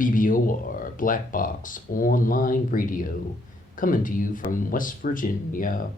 BBOR, Black Box Online Radio, coming to you from West Virginia.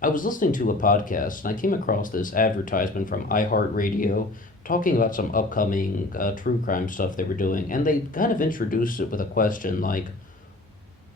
I was listening to a podcast and I came across this advertisement from iHeartRadio talking about some upcoming true crime stuff they were doing, and they kind of introduced it with a question like,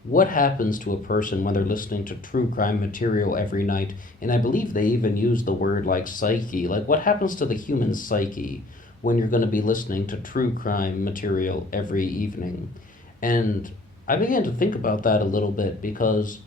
what happens to a person when they're listening to true crime material every night? And I believe they even used the word like psyche. Like, what happens to the human psyche when you're going to be listening to true crime material every evening? And I began to think about that a little bit because,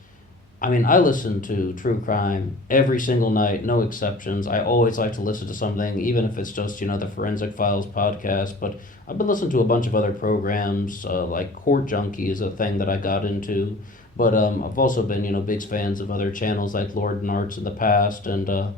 I mean, I listen to true crime every single night, no exceptions. I always like to listen to something, even if it's just, the Forensic Files podcast. But I've been listening to a bunch of other programs, like Court Junkie is a thing that I got into. But I've also been, big fans of other channels like Lord and Arts in the past. And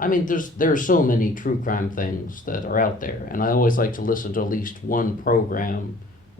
I mean, there are so many true crime things that are out there. And I always like to listen to at least one program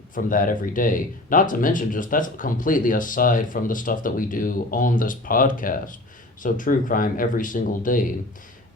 from that every day. Not to mention, just that's completely aside from the stuff that we do on this podcast. So true crime every single day.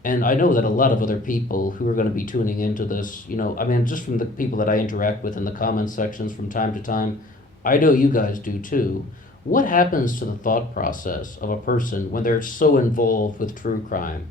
And I know that a lot of other people who are going to be tuning into this, I mean, just from the people that I interact with in the comment sections from time to time, I know you guys do too. What happens to the thought process of a person when they're so involved with true crime?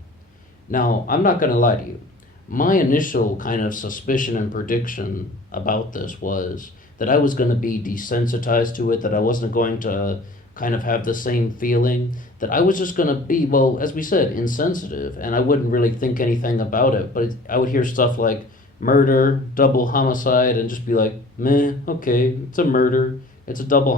Now, I'm not going to lie to you. My initial kind of suspicion and prediction about this was that I was going to be desensitized to it, that I wasn't going to kind of have the same feeling, that I was just going to be, well, as we said, insensitive, and I wouldn't really think anything about it. But I would hear stuff like murder, double homicide, and just be like, meh, okay, it's a murder, it's a double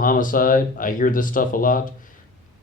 homicide, I hear this stuff a lot.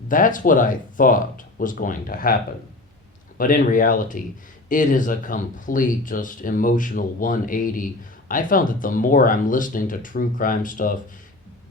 That's what I thought was going to happen. But in reality, it is a complete just emotional 180. I found that the more I'm listening to true crime stuff,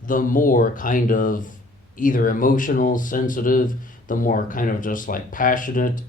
the more kind of either emotional, sensitive, the more kind of just like passionate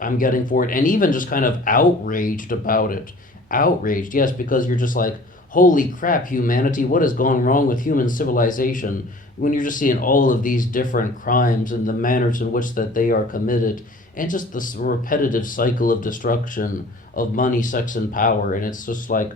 I'm getting for it, and even just kind of outraged about it. Outraged, yes, because you're just like, holy crap, humanity, what has gone wrong with human civilization? When you're just seeing all of these different crimes and the manners in which that they are committed, and just this repetitive cycle of destruction of money, sex, and power, and it's just like,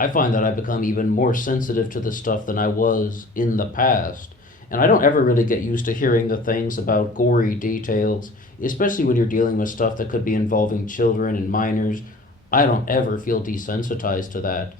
I find that I become even more sensitive to this stuff than I was in the past. And I don't ever really get used to hearing the things about gory details, especially when you're dealing with stuff that could be involving children and minors. I don't ever feel desensitized to that.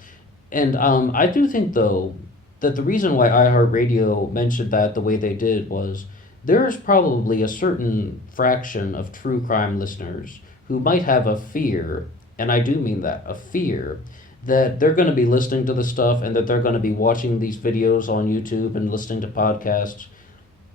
And I do think, though, that the reason why iHeartRadio mentioned that the way they did was there is probably a certain fraction of true crime listeners who might have a fear, and I do mean that, a fear, that they're going to be listening to the stuff and that they're going to be watching these videos on YouTube and listening to podcasts,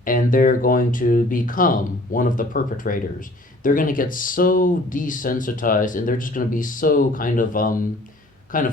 and they're going to become one of the perpetrators. They're going to get so desensitized, and they're just going to be so kind of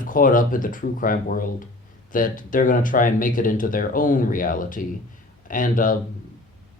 caught up in the true crime world that they're going to try and make it into their own reality. And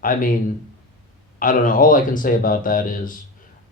I mean, I don't know. All I can say about that is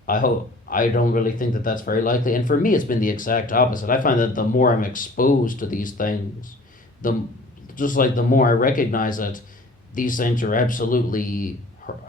I don't really think that that's very likely. And for me, it's been the exact opposite. I find that the more I'm exposed to these things, the more I recognize that these things are absolutely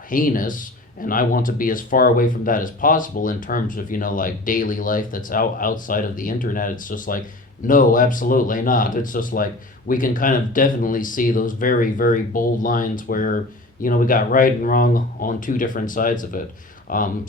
heinous, and I want to be as far away from that as possible in terms of, like daily life that's outside of the internet. It's just like, no, absolutely not. It's just like we can kind of definitely see those very, very bold lines where, we got right and wrong on two different sides of it.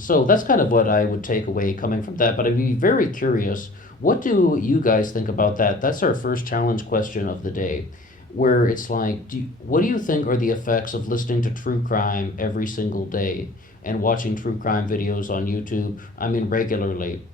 So that's kind of what I would take away coming from that. But I'd be very curious, what do you guys think about that? That's our first challenge question of the day, where it's like, what do you think are the effects of listening to true crime every single day and watching true crime videos on YouTube? I mean, regularly.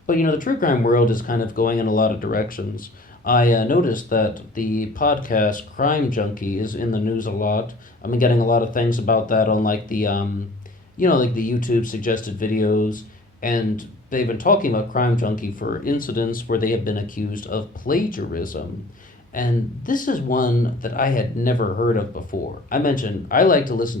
But the true crime world is kind of going in a lot of directions. I noticed that the podcast Crime Junkie is in the news a lot. I've been getting a lot of things about that on like the like the YouTube suggested videos, and they've been talking about Crime Junkie for incidents where they have been accused of plagiarism. And this is one that I had never heard of before. I mentioned I like to listen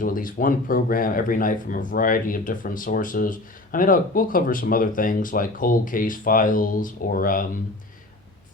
to at least one program every night from a variety of different sources. I mean, we'll cover some other things like Cold Case Files or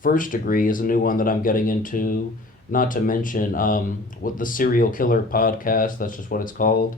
First Degree is a new one that I'm getting into. Not to mention with the Serial Killer podcast, that's just what it's called.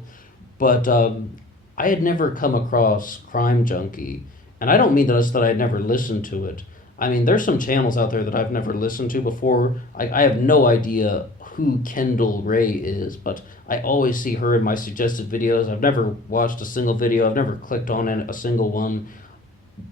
But I had never come across Crime Junkie, and I don't mean that I had never listened to it. I mean, there's some channels out there that I've never listened to before. I have no idea who Kendall Ray is, but I always see her in my suggested videos. I've never watched a single video, I've never clicked on a single one,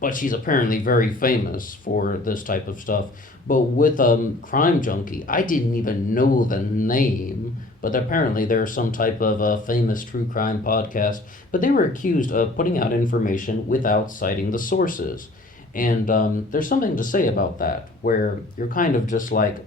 but she's apparently very famous for this type of stuff. But with Crime Junkie, I didn't even know the name, but apparently there's some type of famous true crime podcast. But they were accused of putting out information without citing the sources. And there's something to say about that, where you're kind of just like,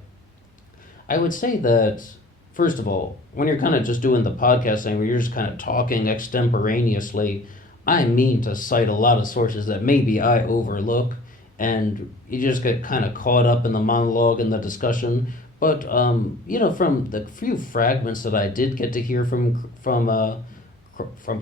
I would say that, first of all, when you're kind of just doing the podcast thing where you're just kind of talking extemporaneously, I mean to cite a lot of sources that maybe I overlook, and you just get kind of caught up in the monologue and the discussion. But from the few fragments that I did get to hear from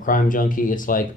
Crime Junkie, it's like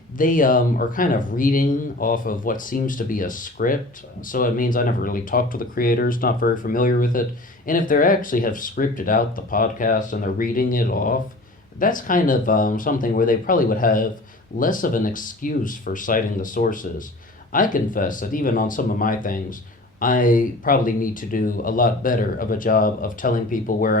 they are kind of reading off of what seems to be a script. So it means I never really talked to the creators, not very familiar with it. And if they actually have scripted out the podcast and they're reading it off, that's kind of something where they probably would have less of an excuse for citing the sources. I confess that even on some of my things, I probably need to do a lot better of a job of telling people where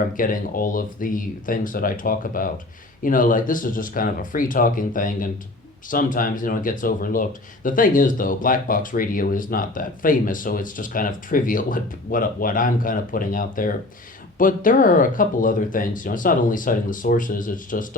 I'm getting all of the things that I talk about. Like this is just kind of a free talking thing, and sometimes it gets overlooked. The thing is, though, black box radio is not that famous, so it's just kind of trivial what I'm kind of putting out there. But there are a couple other things. It's not only citing the sources. It's just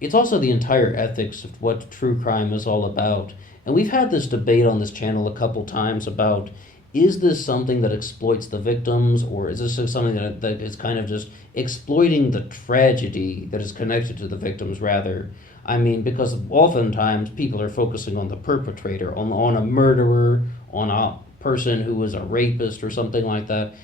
it's also the entire ethics of what true crime is all about. And we've had this debate on this channel a couple times about, is this something that exploits the victims, or is this something that is kind of just exploiting the tragedy that is connected to the victims, rather? I mean, because oftentimes people are focusing on the perpetrator, on a murderer, on a person who was a rapist or something like that,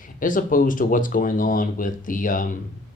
as opposed to what's going on with the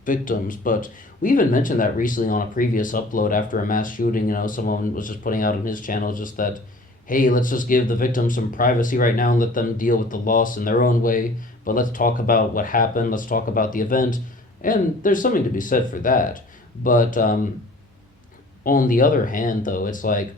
victims. But we even mentioned that recently on a previous upload after a mass shooting. Someone was just putting out on his channel just that, hey, let's just give the victims some privacy right now and let them deal with the loss in their own way, but let's talk about what happened, let's talk about the event. And there's something to be said for that. But on the other hand, though, it's like,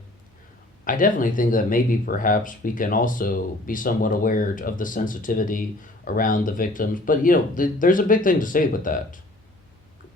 I definitely think that maybe perhaps we can also be somewhat aware of the sensitivity around the victims. But, there's a big thing to say with that.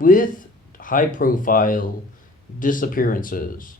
With high-profile disappearances,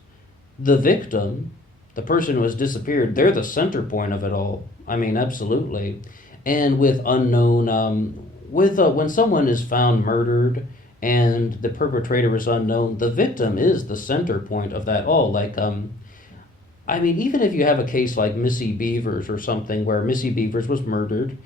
the victim, the person who has disappeared, they're the center point of it all. I mean, absolutely. And with unknown, when someone is found murdered and the perpetrator is unknown, the victim is the center point of that all. Like, I mean, even if you have a case like Missy Beavers or something where Missy Beavers was murdered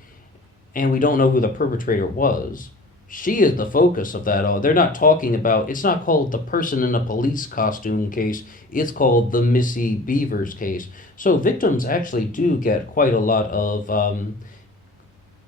and we don't know who the perpetrator was, she is the focus of that all. They're not talking about, it's not called the person in a police costume case, it's called the Missy Beavers case. So victims actually do get quite a lot of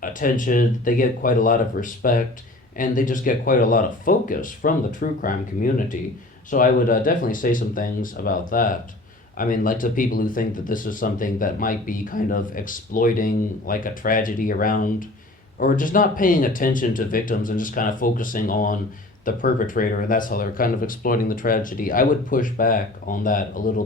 attention, they get quite a lot of respect, and they just get quite a lot of focus from the true crime community. So I would definitely say some things about that. I mean, like to people who think that this is something that might be kind of exploiting like a tragedy around, or just not paying attention to victims and just kind of focusing on the perpetrator, and that's how they're kind of exploiting the tragedy. I would push back on that a little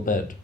bit.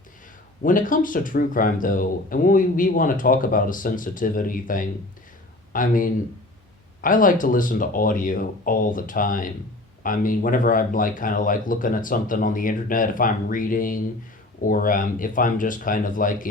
When it comes to true crime, though, and when we want to talk about a sensitivity thing, I mean, I like to listen to audio all the time. I mean, whenever I'm like kind of like looking at something on the internet, if I'm reading, or if I'm just kind of like,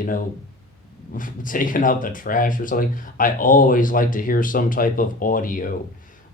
taking out the trash or something, I always like to hear some type of audio.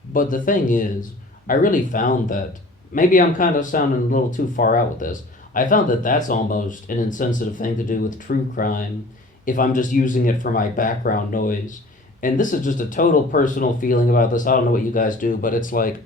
But the thing is, I really found that, maybe I'm kind of sounding a little too far out with this, I found that that's almost an insensitive thing to do with true crime if I'm just using it for my background noise. And this is just a total personal feeling about this. I don't know what you guys do, but it's like,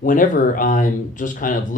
whenever I'm just kind of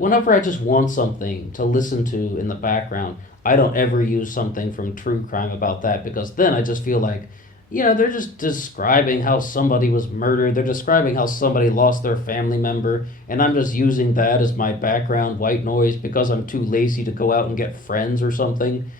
whenever I just want something to listen to in the background, I don't ever use something from true crime about that, because then I just feel like, they're just describing how somebody was murdered, they're describing how somebody lost their family member, and I'm just using that as my background white noise because I'm too lazy to go out and get friends or something.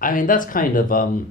I mean, that's kind of,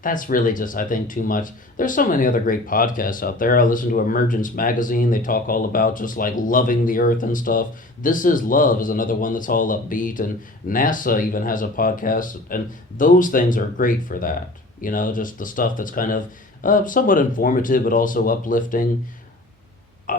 that's really just, I think, too much. There's so many other great podcasts out there. I listen to Emergence Magazine. They talk all about just like loving the earth and stuff. This Is Love is another one that's all upbeat, and NASA even has a podcast, and those things are great for that. just the stuff that's kind of somewhat informative but also uplifting.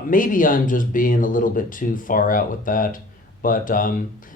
Maybe I'm just being a little bit too far out with that, but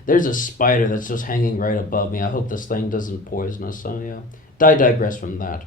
there's a spider that's just hanging right above me. I hope this thing doesn't poison us. So yeah, I digress from that.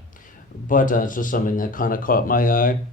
But it's just something that kind of caught my eye.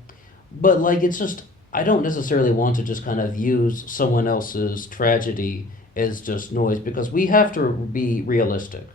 But like, it's just I don't necessarily want to just kind of use someone else's tragedy as just noise because we have to be realistic.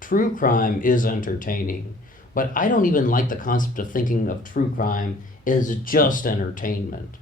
True crime is entertaining, but I don't even like the concept of thinking of true crime as just entertainment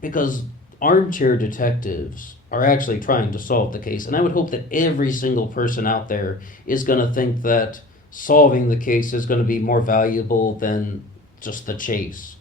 because armchair detectives are actually trying to solve the case. And I would hope that every single person out there is going to think that solving the case is going to be more valuable than just the chase.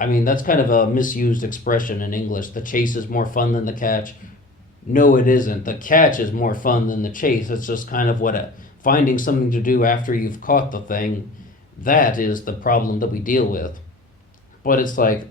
I mean, that's kind of a misused expression in English. The chase is more fun than the catch. No, it isn't. The catch is more fun than the chase. It's just kind of finding something to do after you've caught the thing. That is the problem that we deal with. But it's like,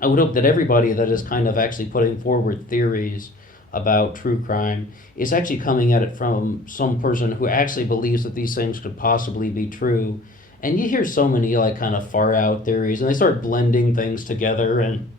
I would hope that everybody that is kind of actually putting forward theories about true crime is actually coming at it from some person who actually believes that these things could possibly be true. And you hear so many like kind of far out theories and they start blending things together and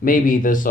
maybe this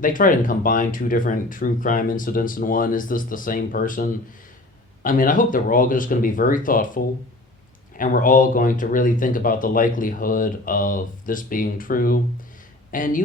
they try to combine two different true crime incidents in one. Is this the same person? I mean, I hope that we're all just going to be very thoughtful and we're all going to really think about the likelihood of this being true. And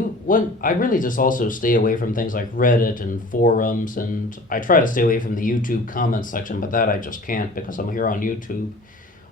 I really just also stay away from things like Reddit and forums, and I try to stay away from the YouTube comments section, but that I just can't because I'm here on YouTube.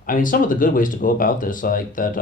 I mean, some of the good ways to go about this, like that,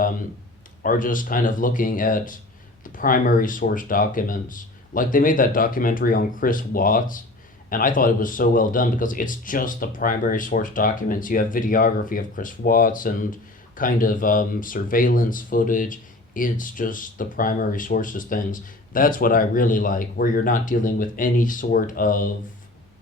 are just kind of looking at the primary source documents. Like they made that documentary on Chris Watts, and I thought it was so well done because it's just the primary source documents. You have videography of Chris Watts and kind of surveillance footage. It's just the primary sources things. That's what I really like, where you're not dealing with any sort of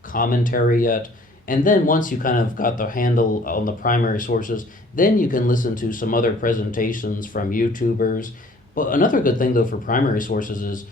commentary yet. And then once you kind of got the handle on the primary sources, then you can listen to some other presentations from YouTubers. But another good thing though for primary sources is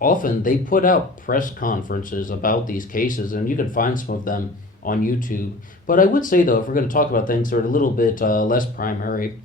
often they put out press conferences about these cases, and you can find some of them on YouTube. But I would say though, if we're going to talk about things that are a little bit less primary,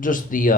just the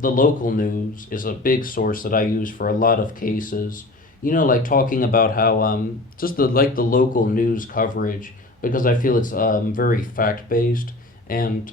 local news is a big source that I use for a lot of cases. Like talking about how just the local news coverage, because I feel it's very fact based and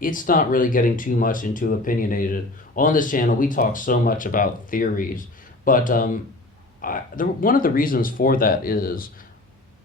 it's not really getting too much into opinionated. On this channel, we talk so much about theories, but one of the reasons for that is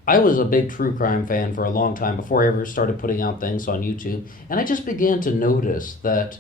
I was a big true crime fan for a long time before I ever started putting out things on YouTube, and I just began to notice that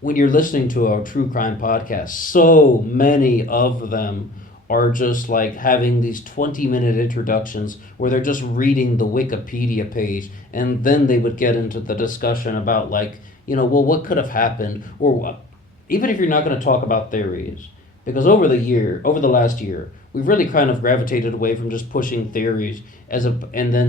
when you're listening to a true crime podcast, so many of them are just like having these 20-minute introductions where they're just reading the Wikipedia page, and then they would get into the discussion about well, what could have happened, or what, even if you're not going to talk about theories. Because over the last year, we've really kind of gravitated away from just pushing theories and then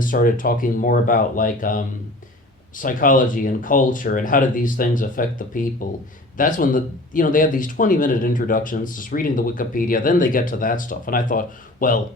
started talking more about psychology and culture and how do these things affect the people. That's when they have these 20-minute introductions, just reading the Wikipedia, then they get to that stuff. And I thought, well,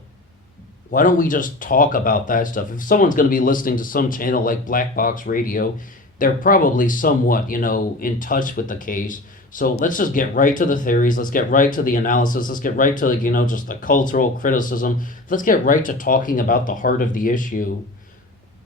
why don't we just talk about that stuff? If someone's going to be listening to some channel like Black Box Radio, they're probably somewhat, in touch with the case. So let's just get right to the theories. Let's get right to the analysis. Let's get right to, just the cultural criticism. Let's get right to talking about the heart of the issue.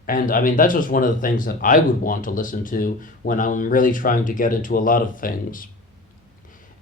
And I mean, that's just one of the things that I would want to listen to when I'm really trying to get into a lot of things.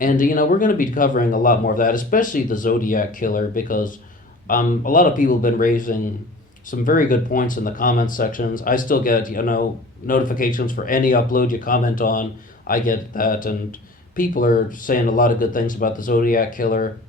And, we're going to be covering a lot more of that, especially the Zodiac Killer, because a lot of people have been raising some very good points in the comment sections. I still get, notifications for any upload you comment on. I get that, and people are saying a lot of good things about the Zodiac Killer.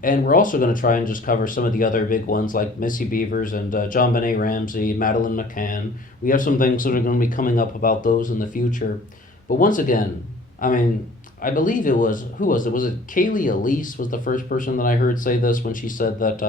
And we're also going to try and just cover some of the other big ones like Missy Beavers and John Benet Ramsey, Madeline McCann. We have some things that are going to be coming up about those in the future. But once again, I mean, I believe it was, who was it? Was it Kaylee Elise was the first person that I heard say this when she said that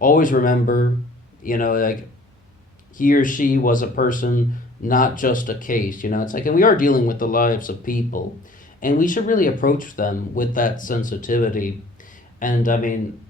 always remember, he or she was a person, not just a case. It's like, and we are dealing with the lives of people. And we should really approach them with that sensitivity. And I mean,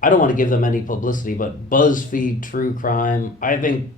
I don't want to give them any publicity, but BuzzFeed True Crime, I think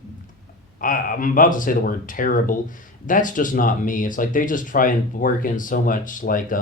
I'm about to say the word terrible. That's just not me. It's like they just try and work in so much like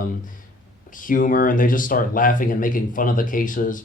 humor, and they just start laughing and making fun of the cases.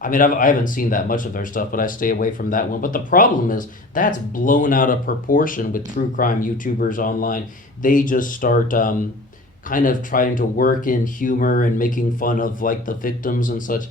I mean, I haven't seen that much of their stuff, but I stay away from that one. But the problem is that's blown out of proportion with true crime YouTubers online. They just start kind of trying to work in humor and making fun of like the victims and such.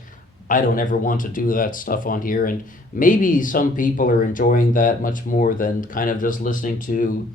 I don't ever want to do that stuff on here, and maybe some people are enjoying that much more than kind of just listening to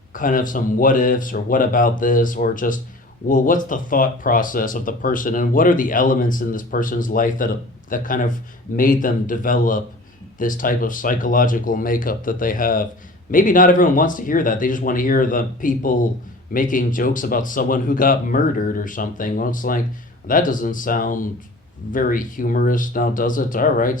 kind of some what ifs or what about this, or just, well, what's the thought process of the person and what are the elements in this person's life that kind of made them develop this type of psychological makeup that they have. Maybe not everyone wants to hear that. They just want to hear the people making jokes about someone who got murdered or something. Well, it's like, that doesn't sound very humorous now, does it? All right,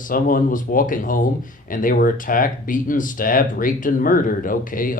someone was walking home and they were attacked, beaten, stabbed, raped, and murdered. Okay,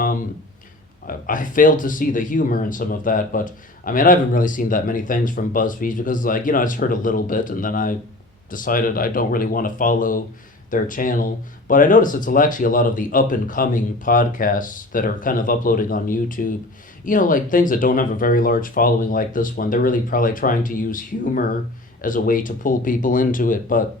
I failed to see the humor in some of that, but I mean, I haven't really seen that many things from BuzzFeed because, like, I just heard a little bit and then I decided I don't really want to follow their channel. But I noticed it's actually a lot of the up and coming podcasts that are kind of uploading on YouTube. Like things that don't have a very large following like this one. They're really probably trying to use humor as a way to pull people into it, but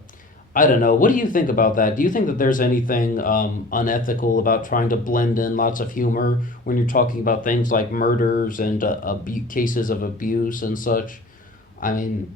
I don't know. What do you think about that? Do you think that there's anything unethical about trying to blend in lots of humor when you're talking about things like murders and cases of abuse and such? I mean,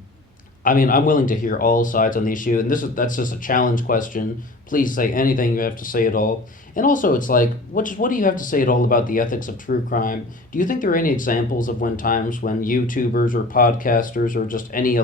I'm willing to hear all sides on the issue, and that's just a challenge question. Please say anything you have to say at all. And also, it's like, what do you have to say at all about the ethics of true crime? Do you think there are any examples of times when YouTubers or podcasters or just any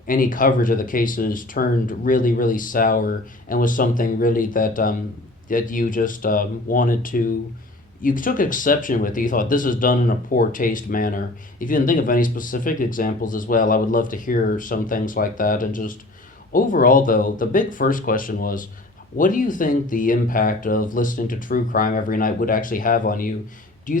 any coverage of the cases turned really, really sour and was something really that you just wanted to, you took exception with? You thought this is done in a poor taste manner. If you can think of any specific examples as well, I would love to hear some things like that. And just overall, though, the big first question was, what do you think the impact of listening to true crime every night would actually have on you? Do you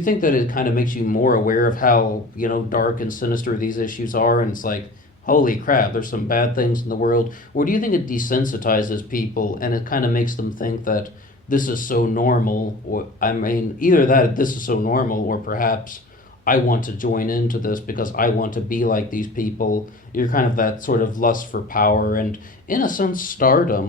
think that it kind of makes you more aware of how, dark and sinister these issues are? And it's like, holy crap, there's some bad things in the world. Or do you think it desensitizes people and it kind of makes them think that this is so normal? Or, I mean, either that, this is so normal, or perhaps I want to join into this because I want to be like these people. You're kind of that sort of lust for power and, in a sense, stardom.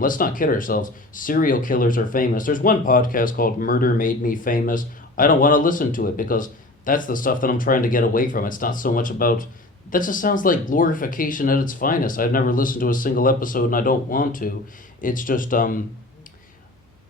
Let's not kid ourselves. Serial killers are famous. There's one podcast called Murder Made Me Famous. I don't want to listen to it because that's the stuff that I'm trying to get away from. It's not so much about, that just sounds like glorification at its finest. I've never listened to a single episode and I don't want to. It's just,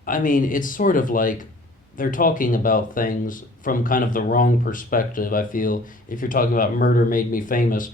it's sort of like they're talking about things from kind of the wrong perspective, I feel. If you're talking about Murder Made Me Famous,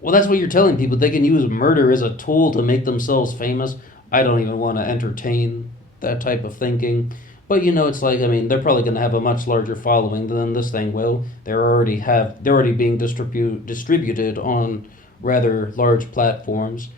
well, that's what you're telling people. They can use murder as a tool to make themselves famous. I don't even want to entertain that type of thinking. But it's like, they're probably going to have a much larger following than this thing will. They're already being distributed on rather large platforms.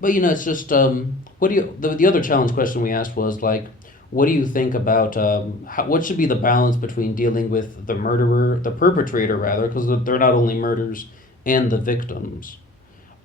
But it's just what do you the other challenge question we asked was like, what do you think about what should be the balance between dealing with the perpetrator rather, because they're not only murders, and the victims?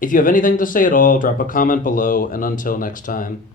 If you have anything to say at all, drop a comment below, and until next time.